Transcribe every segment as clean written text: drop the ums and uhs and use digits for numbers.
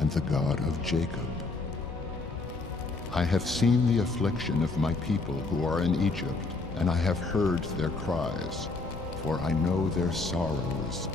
and the God of Jacob. I have seen the affliction of my people who are in Egypt, and I have heard their cries, for I know their sorrows.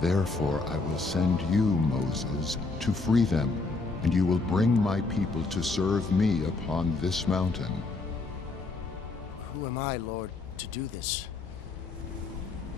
Therefore I will send you, Moses, to free them, and you will bring my people to serve me upon this mountain. Who am I, Lord, to do this?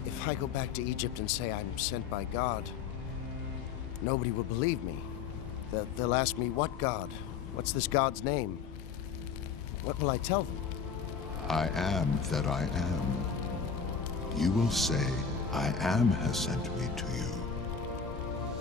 If I go back to Egypt and say I'm sent by God, nobody will believe me. They'll ask me, what God? What's this God's name? What will I tell them? I am that I am. You will say, I am has sent me to you.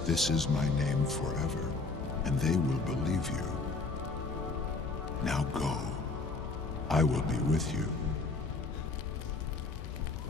This is my name forever, and they will believe you. Now go. I will be with you.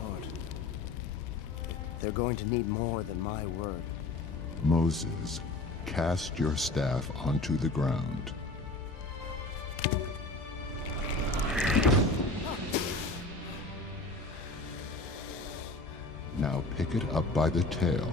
Lord, they're going to need more than my word. Moses, cast your staff onto the ground. Now pick it up by the tail.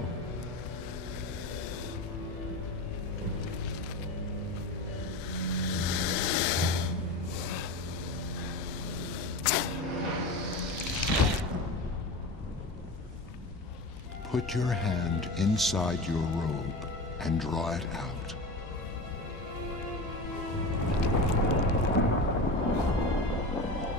Put your hand inside your robe and draw it out.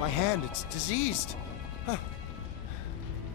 My hand, it's diseased.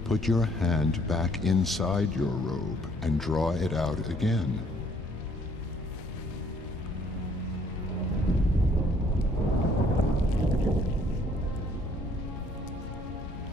Put your hand back inside your robe and draw it out again.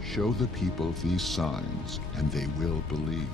Show the people these signs, and they will believe.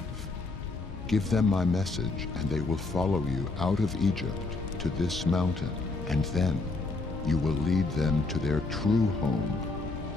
Give them my message, and they will follow you out of Egypt to this mountain, and then you will lead them to their true home,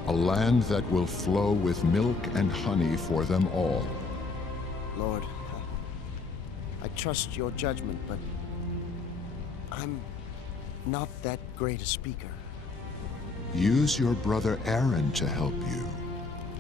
a land that will flow with milk and honey for them all. Lord, I trust your judgment, but I'm not that great a speaker. Use your brother Aaron to help you.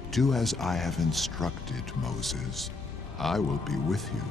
Do as I have instructed, Moses. I will be with you.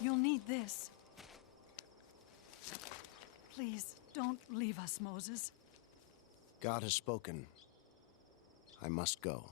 You'll need this. Please, don't leave us, Moses. God has spoken. I must go.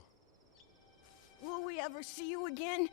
Will we ever see you again?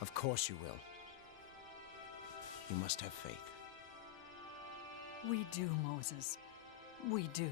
Of course you will. You must have faith. We do, Moses. We do.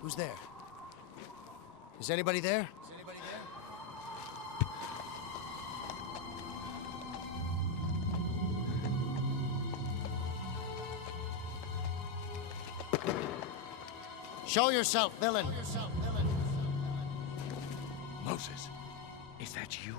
Who's there? Is anybody there? Show yourself, villain! Moses, is that you?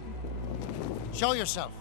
Show yourself!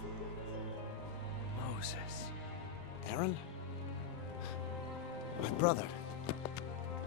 Moses. Aaron? My brother.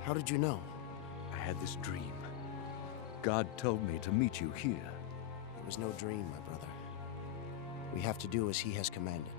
How did you know? I had this dream. God told me to meet you here. It was no dream, my brother. We have to do as he has commanded.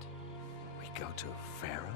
We go to Pharaoh?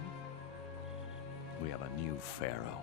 We have a new Pharaoh.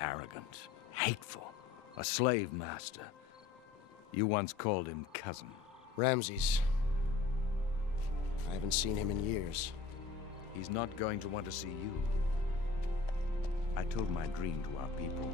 Arrogant, hateful, a slave master. You once called him cousin. Ramses. I haven't seen him in years. He's not going to want to see you. I told my dream to our people.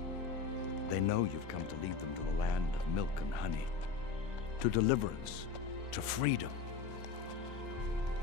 They know you've come to lead them to the land of milk and honey. to deliverance, to freedom.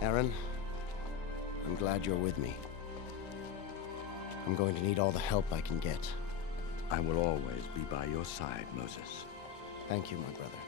Aaron, I'm glad you're with me. I'm going to need all the help I can get. I will always be by your side, Moses. Thank you, my brother.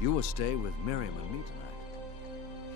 You will stay with Miriam and me tonight.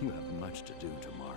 You have much to do tomorrow.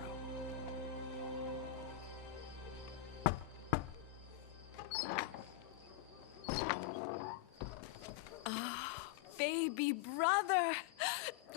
Baby brother!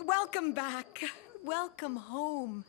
Welcome back. Welcome home.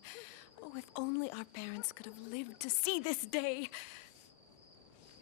Oh, if only our parents could have lived to see this day.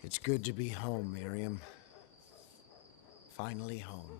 It's good to be home, Miriam. Finally home.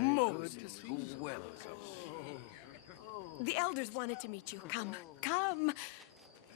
Moses, welcome. The elders wanted to meet you. Come, come.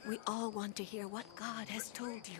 We all want to hear what God has told you.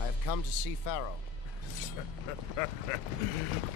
I have come to see Pharaoh.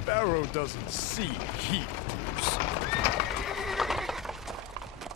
Pharaoh doesn't see Hebrews.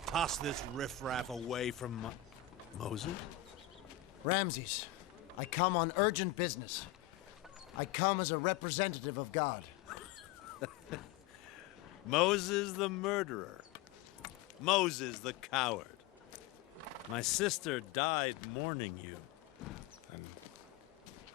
Toss this riffraff away from Moses? Ramses, I come on urgent business. I come as a representative of God. Moses the murderer. Moses the coward. My sister died mourning you.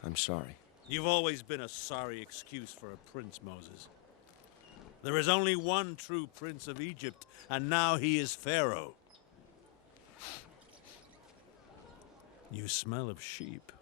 I'm sorry. You've always been a sorry excuse for a prince, Moses. There is only one true prince of Egypt, and now he is Pharaoh. You smell of sheep.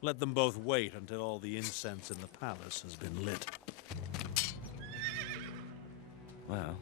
Let them both wait until all the incense in the palace has been lit. Well,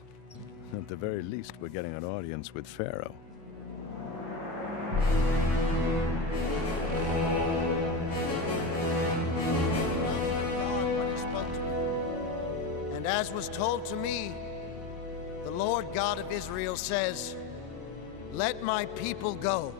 at the very least, we're getting an audience with Pharaoh. And as was told to me, the Lord God of Israel says, "Let my people go."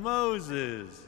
Moses,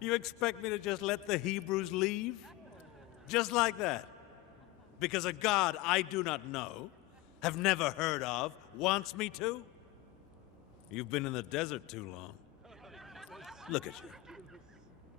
you expect me to just let the Hebrews leave? Just like that? Because a God I do not know, have never heard of, wants me to? You've been in the desert too long. Look at you,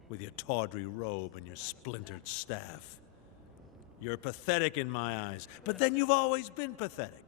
with your tawdry robe and your splintered staff. You're pathetic in my eyes, but then you've always been pathetic.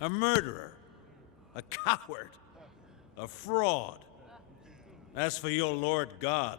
A murderer, a coward, a fraud. As for your Lord God,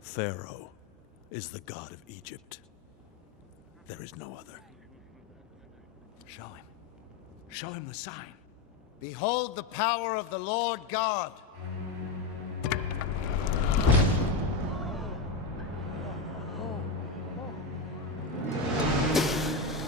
Pharaoh is the god of Egypt. There is no other. Show him. Show him the sign. Behold the power of the Lord God.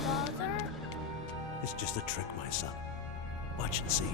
Father? It's just a trick, my son. Watch and see.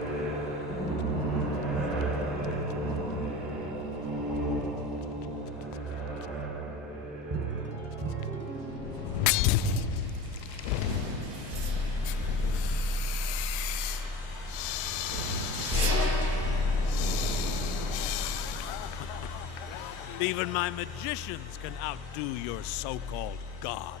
Even my magicians can outdo your so-called god.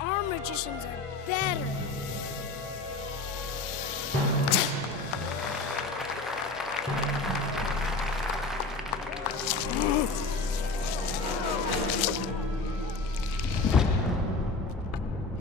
Our magicians are better.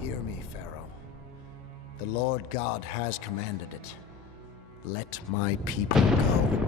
Hear me, Pharaoh. The Lord God has commanded it. Let my people go.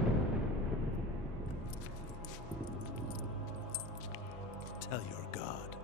Tell your god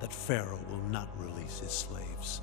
that Pharaoh will not release his slaves.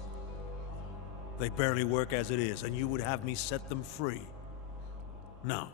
They barely work as it is, and you would have me set them free. No.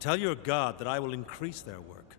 Tell your god that I will increase their work.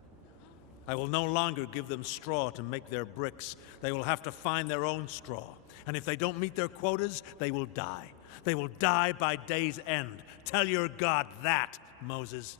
I will no longer give them straw to make their bricks. They will have to find their own straw. And if they don't meet their quotas, they will die. They will die by day's end. Tell your god that, Moses.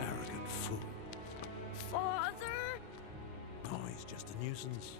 Arrogant fool. Father? Oh, he's just a nuisance.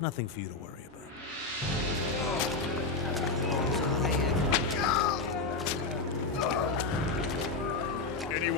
Nothing for you to worry about.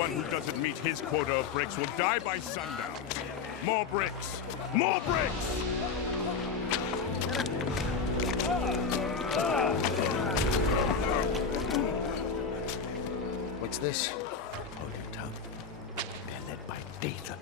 Anyone who doesn't meet his quota of bricks will die by sundown. More bricks! More bricks! What's this? Hold your tongue. They're led by Dathan.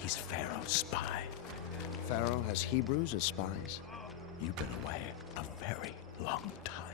He's Pharaoh's spy. Pharaoh has Hebrews as spies? You've been away a very long time.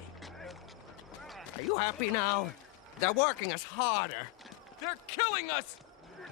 Are you happy now? They're working us harder. They're killing us!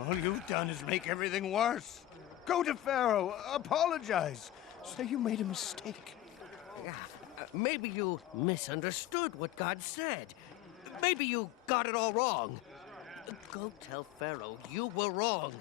All you've done is make everything worse. Go to Pharaoh, apologize. Say you made a mistake. Yeah, maybe you misunderstood what God said. Maybe you got it all wrong. Go tell Pharaoh you were wrong.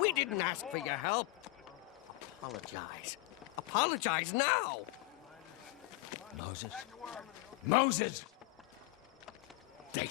We didn't ask for your help. Apologize. Apologize now! Moses? Moses! Dathan,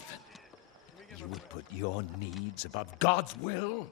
you would put your needs above God's will?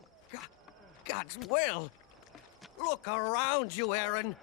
God's will? Look around you, Aaron.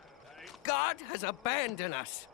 God has abandoned us.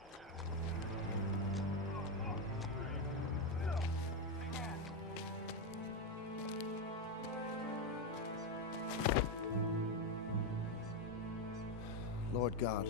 Lord God,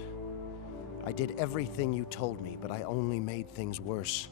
I did everything you told me, but I only made things worse.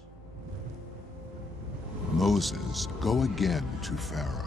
Moses, go again to Pharaoh.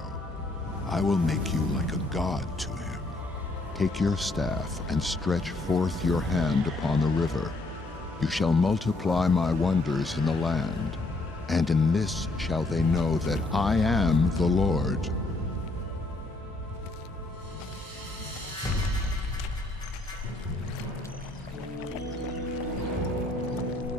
I will make you like a god to him. Take your staff and stretch forth your hand upon the river. You shall multiply my wonders in the land, and in this shall they know that I am the Lord.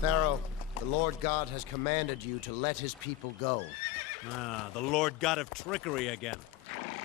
Pharaoh, the Lord God has commanded you to let his people go. Ah, the Lord God of trickery again.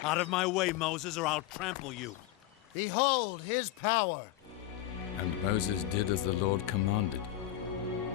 Out of my way, Moses, or I'll trample you. Behold his power! And Moses did as the Lord commanded.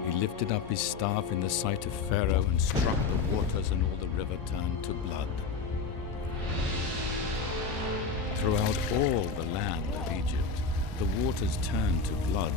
He lifted up his staff in the sight of Pharaoh and struck the waters, and all the river turned to blood. Throughout all the land of Egypt, the waters turned to blood,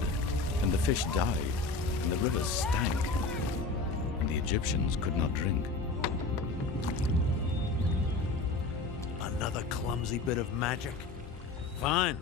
and the fish died, and the rivers stank, and the Egyptians could not drink. Another clumsy bit of magic? Fine.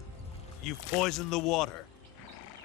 You've poisoned the water.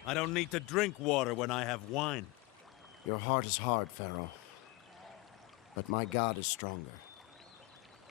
I don't need to drink water when I have wine. Your heart is hard, Pharaoh. But my God is stronger.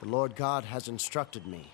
The Lord God has instructed me.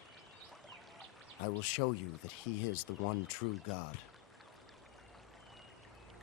I will show you that he is the one true God.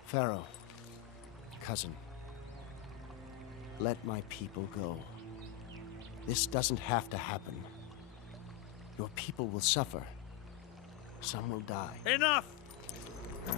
Pharaoh, cousin, let my people go. This doesn't have to happen. Your people will suffer. Some will die. Enough!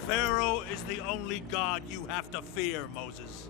Pharaoh is the only god you have to fear, Moses.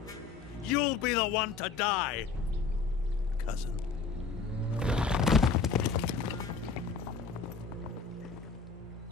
You'll be the one to die, cousin.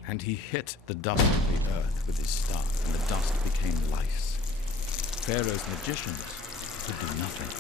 And he hit the dust of the earth with his staff, and the dust became lice. Pharaoh's magicians could do nothing.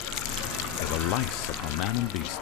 There were lice upon man and beast.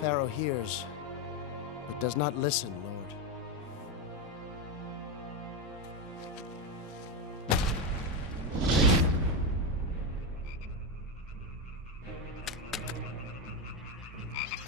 Pharaoh hears, but does not listen, Lord.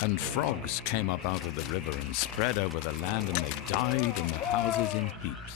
And frogs came up out of the river and spread over the land, and they died in the houses in heaps.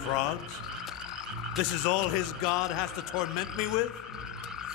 Frogs? This is all his god has to torment me with?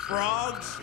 Frogs?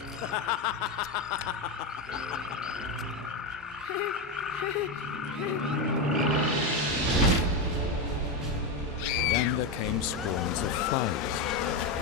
Then there came swarms of flies.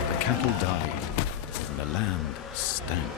The cattle died, and the land stank.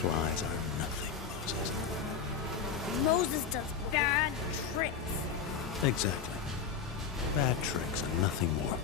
Flies are nothing, Moses. Moses does bad tricks. Exactly. Bad tricks and nothing more.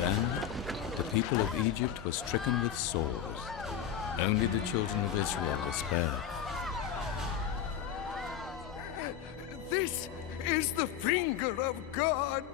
Then the people of Egypt were stricken with sores. Only the children of Israel were spared. This is the finger of God.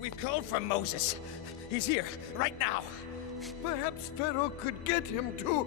We've called for Moses. He's here, right now. Perhaps Pharaoh could get him to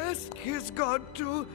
ask his God to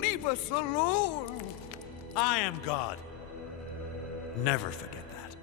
leave us alone. I am God. Never forget that.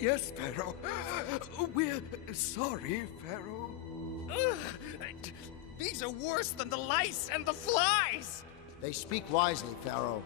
Yes, Pharaoh. We're sorry, Pharaoh. These are worse than the lice and the flies! They speak wisely, Pharaoh.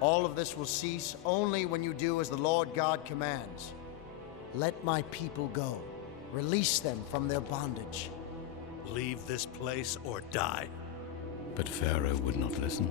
All of this will cease only when you do as the Lord God commands. Let my people go. Release them from their bondage. Leave this place or die. But Pharaoh would not listen.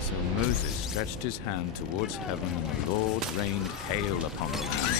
So Moses stretched his hand towards heaven, and the Lord rained hail upon the land.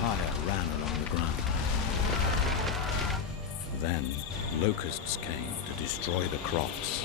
Fire ran along the ground. Then locusts came to destroy the crops.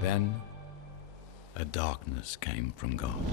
Then a darkness came from God.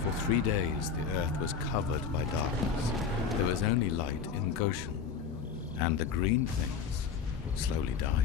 For 3 days the earth was covered by darkness. There was only light in Goshen, and the green things slowly died.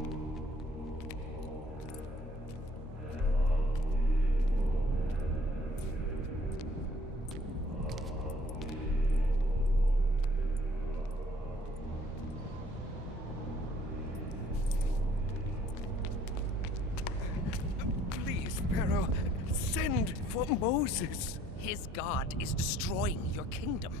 Please, Pharaoh, send for Moses. His God is destroying your kingdom.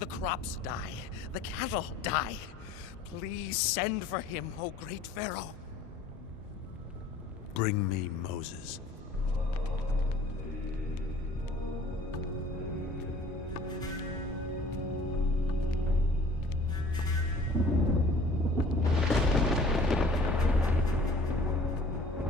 The crops die. The cattle die. Please send for him, O great Pharaoh. Bring me Moses.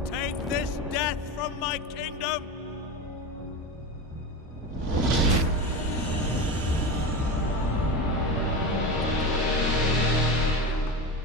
Take this death from my kingdom!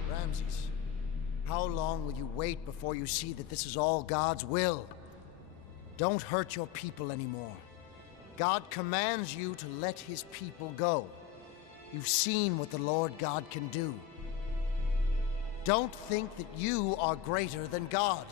Ramses, how long will you wait before you see that this is all God's will? Don't hurt your people anymore. God commands you to let his people go. You've seen what the Lord God can do. Don't think that you are greater than God.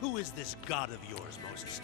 Who is this God of yours, Moses?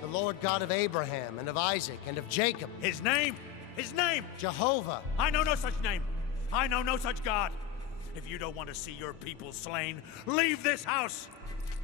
The Lord God of Abraham and of Isaac and of Jacob. His name? His name! Jehovah. I know no such name. I know no such God. If you don't want to see your people slain, leave this house!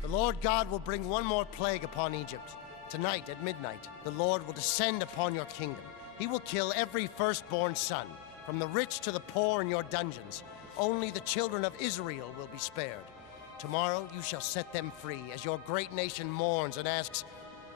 The Lord God will bring one more plague upon Egypt. Tonight at midnight, the Lord will descend upon your kingdom. He will kill every firstborn son, from the rich to the poor in your dungeons. Only the children of Israel will be spared. Tomorrow you shall set them free, as your great nation mourns and asks,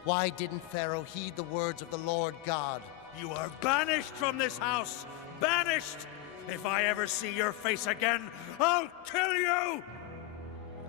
why didn't Pharaoh heed the words of the Lord God? You are banished from this house! Banished! If I ever see your face again, I'll kill you! I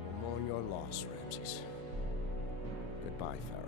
will mourn your loss, Ramses. Goodbye, Pharaoh.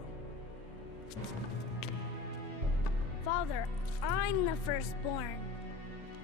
Father, I'm the firstborn.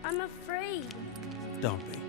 I'm afraid. Don't be.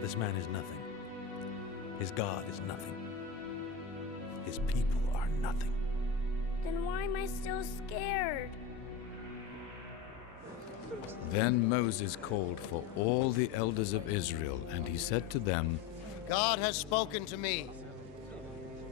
This man is nothing. His God is nothing. His people are nothing. Then why am I still scared? Then Moses called for all the elders of Israel, and he said to them, God has spoken to me.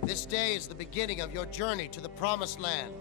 This day is the beginning of your journey to the Promised Land.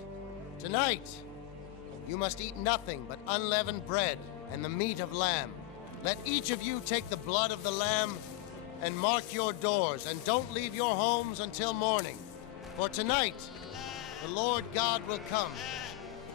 Tonight, you must eat nothing but unleavened bread and the meat of lamb. Let each of you take the blood of the lamb and mark your doors, and don't leave your homes until morning. For tonight, the Lord God will come,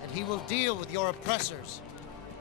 and he will deal with your oppressors,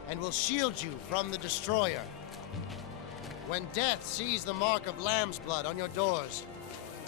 and will shield you from the destroyer. When death sees the mark of lamb's blood on your doors,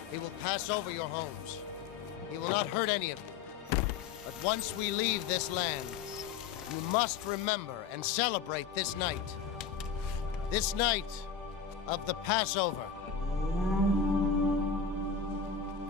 he will pass over your homes. He will not hurt any of you. But once we leave this land, you must remember and celebrate this night. This night of the Passover.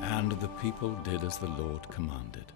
And the people did as the Lord commanded.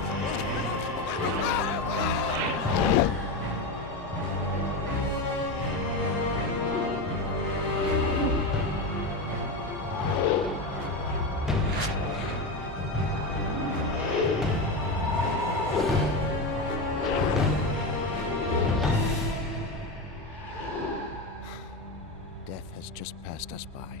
just passed us by.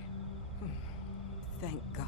Thank God.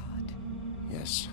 Yes.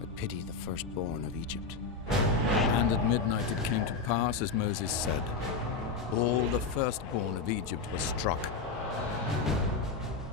But pity the firstborn of Egypt. And at midnight it came to pass as Moses said. All the firstborn of Egypt were struck.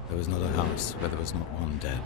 There was not a house where there was not one dead.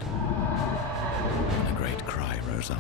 And a great cry rose up.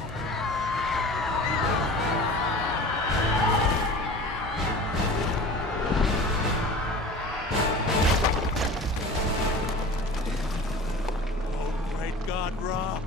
Oh, great God, Ra!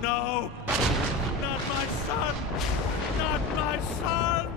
No! Not my son! Not my son!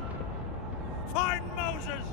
Find Moses!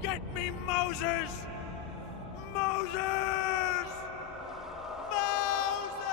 Get me Moses! Moses! Moses!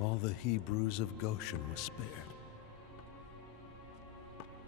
All the Hebrews of Goshen were spared.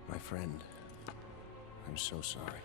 My friend, I'm so sorry.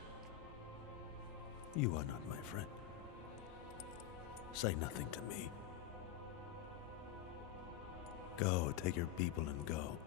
You are not my friend. Say nothing to me. Go, take your people and go.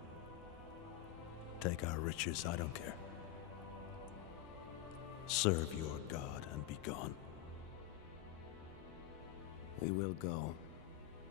Take our riches, I don't care. Serve your God and be gone. We will go.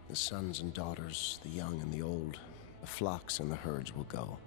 The sons and daughters, the young and the old, the flocks and the herds will go.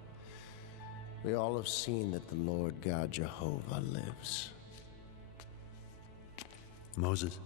We all have seen that the Lord God Jehovah lives. Moses,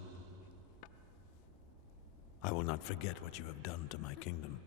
I will not forget what you have done to my kingdom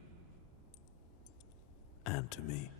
and to me.